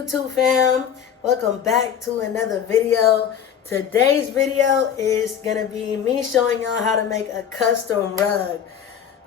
YouTube fam? Welcome back to another video. Today's video is gonna be me showing y'all how to make a custom rug.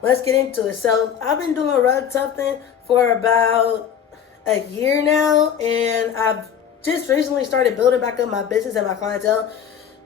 Let's get into it. So I've been doing rug tufting for about a year now, and I've just recently started building back up my business and my clientele.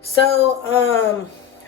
So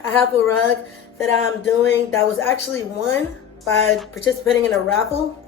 I have a rug that I'm doing that was actually won by participating in a raffle.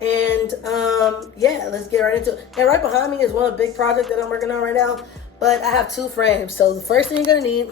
And yeah, let's get right into it. And right behind me is one big project that I'm working on right now, but I have two frames. So the first thing you're gonna need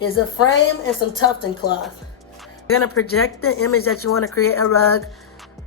is a frame and some tufting cloth. You're gonna project the image that you want to create a rug,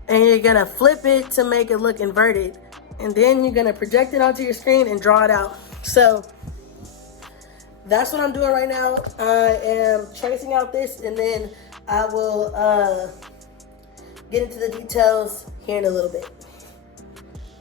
and you're gonna flip it to make it look inverted, and then you're gonna project it onto your screen and draw it out. So that's what I'm doing right now. I am tracing out this, and then I will get into the details here in a little bit.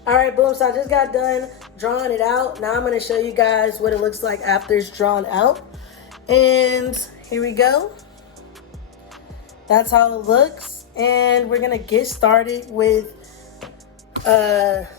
All right, boom, so I just got done drawing it out. Now I'm gonna show you guys what it looks like after it's drawn out. And here we go. That's how it looks. And we're gonna get started with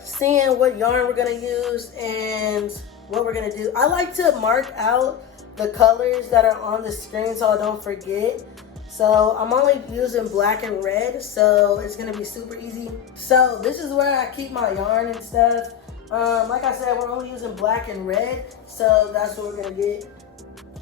seeing what yarn we're gonna use and what we're gonna do. I like to mark out the colors that are on the screen so I don't forget. So I'm only using black and red, so it's gonna be super easy. So this is where I keep my yarn and stuff. Like I said, we're only using black and red, so that's what we're gonna get.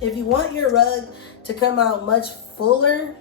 If you want your rug to come out much fuller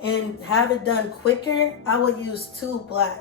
and have it done quicker, I would use two black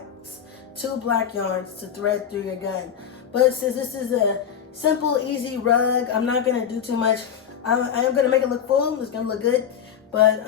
yarns to thread through your gun. But since this is a simple, easy rug, I'm not gonna do too much. I am gonna make it look full, it's gonna look good. But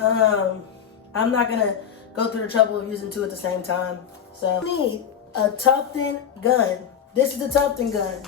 I'm not gonna go through the trouble of using two at the same time. So you need a tufting gun. This is the tufting gun.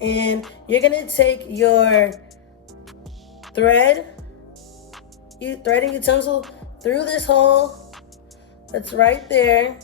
And you're gonna take your threading utensil through this hole that's right there.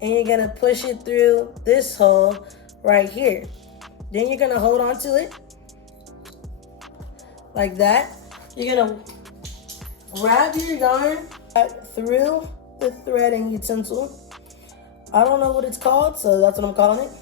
And you're gonna push it through this hole right here. Then you're gonna hold on to it like that. You're gonna grab your yarn through the threading utensil. I don't know what it's called, so that's what I'm calling it.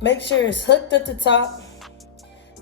Make sure it's hooked at the top.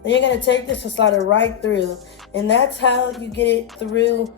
Then you're gonna take this and slide it right through. And that's how you get it through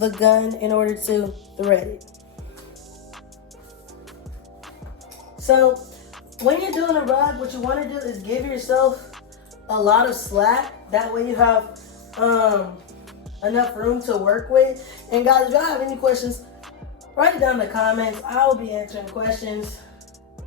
the gun in order to thread it. So when you're doing a rug, what you wanna do is give yourself a lot of slack. That way you have enough room to work with. And guys, if y'all have any questions, write it down in the comments. I will be answering questions.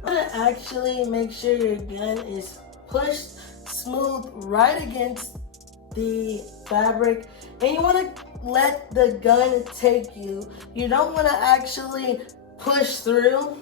I'm gonna actually make sure your gun is pushed smooth right against the fabric, and you want to let the gun take you. You don't want to actually push through.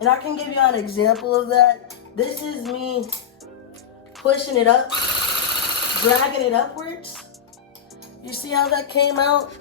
And I can give you an example of that. This is me pushing it up, dragging it upwards. You see how that came out?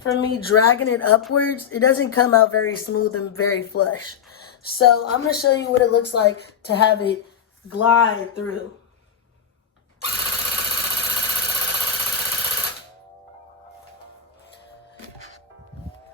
From me dragging it upwards, it doesn't come out very smooth and very flush. So I'm gonna show you what it looks like to have it glide through.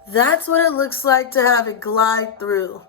That's what it looks like to have it glide through.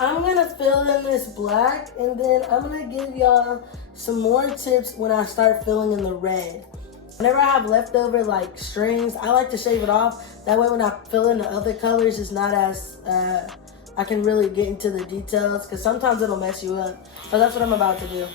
I'm gonna fill in this black, and then I'm gonna give y'all some more tips when I start filling in the red. Whenever I have leftover like strings, I like to shave it off. That way when I fill in the other colors, it's not as, I can really get into the details, because sometimes it'll mess you up. So that's what I'm about to do.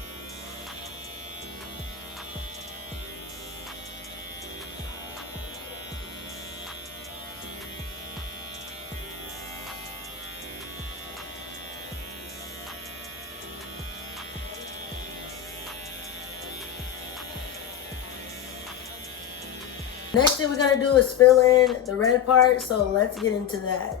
Next thing we're gonna do is fill in the red part, so let's get into that.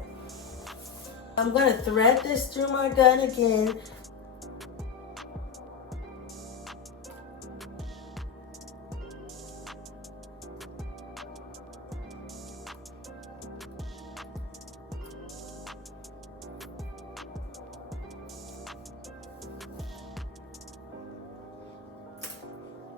I'm gonna thread this through my gun again.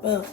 Boom.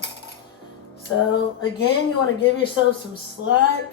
So again, you want to give yourself some slack.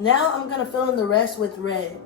Now I'm going to fill in the rest with red.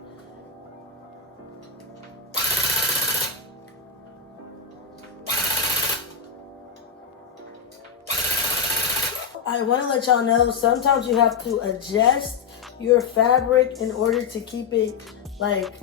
I want to let y'all know, sometimes you have to adjust your fabric in order to keep it like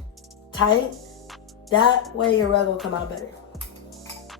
tight. That way your rug will come out better.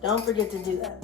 Don't forget to do that.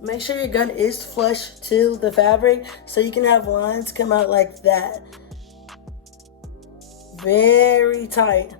Make sure your gun is flush to the fabric so you can have lines come out like that. Very tight.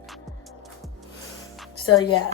So yeah.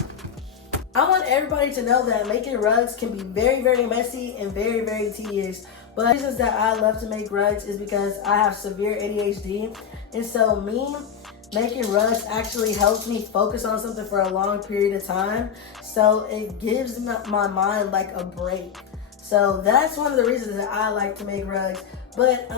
I want everybody to know that making rugs can be very, very messy and very, very tedious. But the reasons that I love to make rugs is because I have severe ADHD. And so making rugs actually helps me focus on something for a long period of time. So it gives my mind like a break. So that's one of the reasons that I like to make rugs. But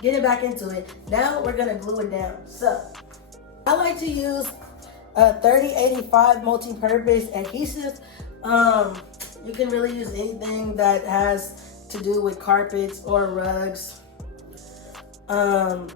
getting back into it, now we're gonna glue it down. So I like to use 3085 multi-purpose adhesive. You can really use anything that has to do with carpets or rugs.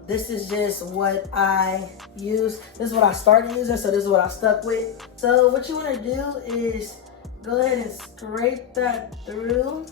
This is just what I use. This is what I started using, so this is what I stuck with. So what you want to do is go ahead and scrape that through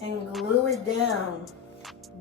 and glue it down.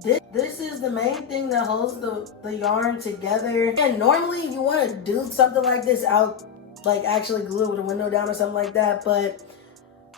This is the main thing that holds the yarn together. And normally you want to do something like this out, like actually glue the window down or something like that, but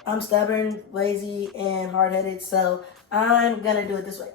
I'm stubborn, lazy, and hard-headed, so I'm gonna do it this way.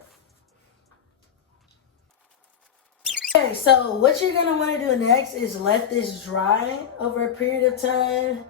Okay, so what you're gonna wanna do next is let this dry over a period of time.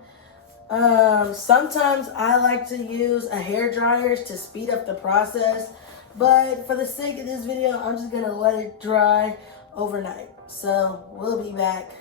Sometimes I like to use a hair dryer to speed up the process, but for the sake of this video, I'm just gonna let it dry overnight. So we'll be back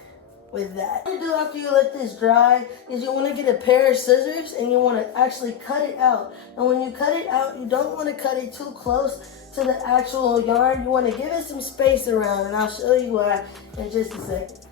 with that. What you do after you let this dry is you want to get a pair of scissors and you want to actually cut it out. And when you cut it out, you don't want to cut it too close to the actual yarn. You want to give it some space around, and I'll show you why in just a second.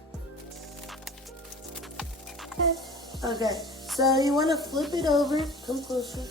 Okay, so you want to flip it over. Come closer.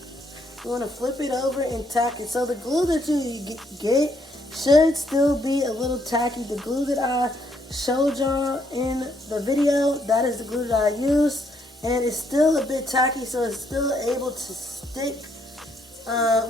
You want to flip it over and tack it. So the glue that you get should still be a little tacky. The glue that I showed y'all in the video, that is the glue that I use, and it's still a bit tacky, so it's still able to stick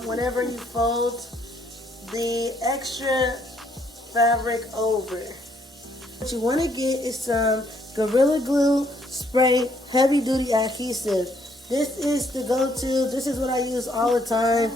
whenever you fold the extra fabric over. What you want to get is some Gorilla Glue Spray Heavy Duty Adhesive. This is the go-to. This is what I use all the time.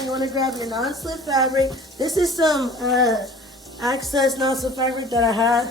You want to grab your non-slip fabric. This is some Access non-slip fabric that I have,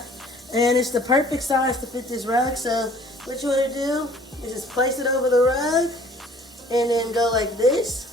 and it's the perfect size to fit this rug. So what you want to do is just place it over the rug and then go like this.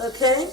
Okay?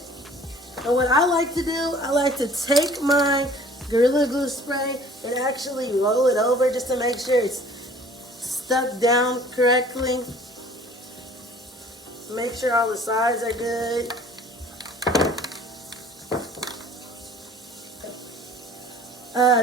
And what I like to do, I like to take my Gorilla Glue spray and actually roll it over just to make sure it's stuck down correctly. Make sure all the sides are good.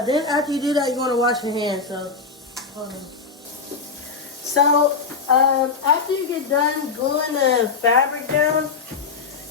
Then after you do that, you want to wash your hands. So, hold on. So, after you get done gluing the fabric down,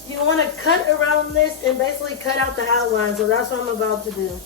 you want to cut around this and basically cut out the outline. So that's what I'm about to do.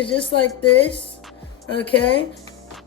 Just like this, okay?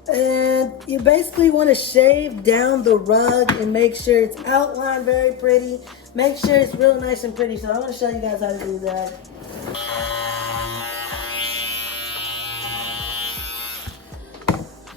And you basically want to shave down the rug and make sure it's outlined very pretty. Make sure it's real nice and pretty. So I'm going to show you guys how to do that.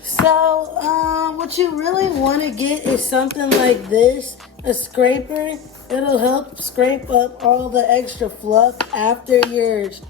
So what you really want to get is something like this, a scraper. It'll help scrape up all the extra fluff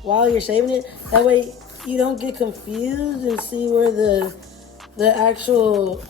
while you're shaving it. That way you don't get confused and see where the actual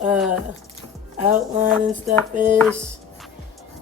outline and stuff is.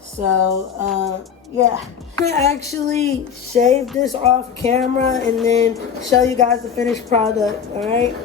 So yeah, I'm gonna actually shave this off camera and then show you guys the finished product. All right,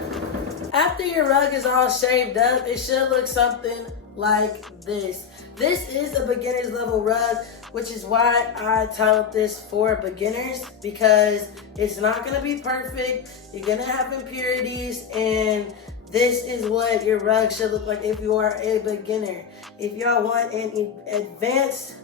after your rug is all shaved up, it should look something like this. This is a beginner's level rug, which is why I titled this for beginners, because it's not gonna be perfect. You're gonna have impurities, and this is what your rug should look like if you are a beginner. If y'all want an advanced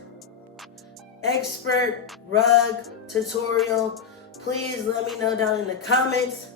expert rug tutorial, please let me know down in the comments.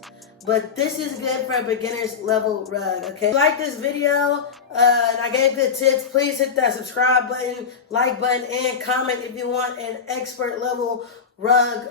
But this is good for a beginner's level rug, okay? If you like this video and I gave good tips, please hit that subscribe button, like button, and comment if you want an expert level rug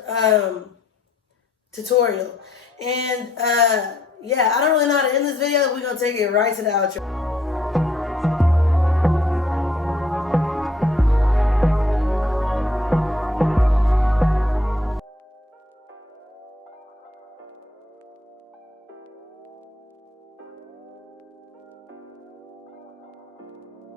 tutorial. And yeah, I don't really know how to end this video. We're gonna take it right to the outro.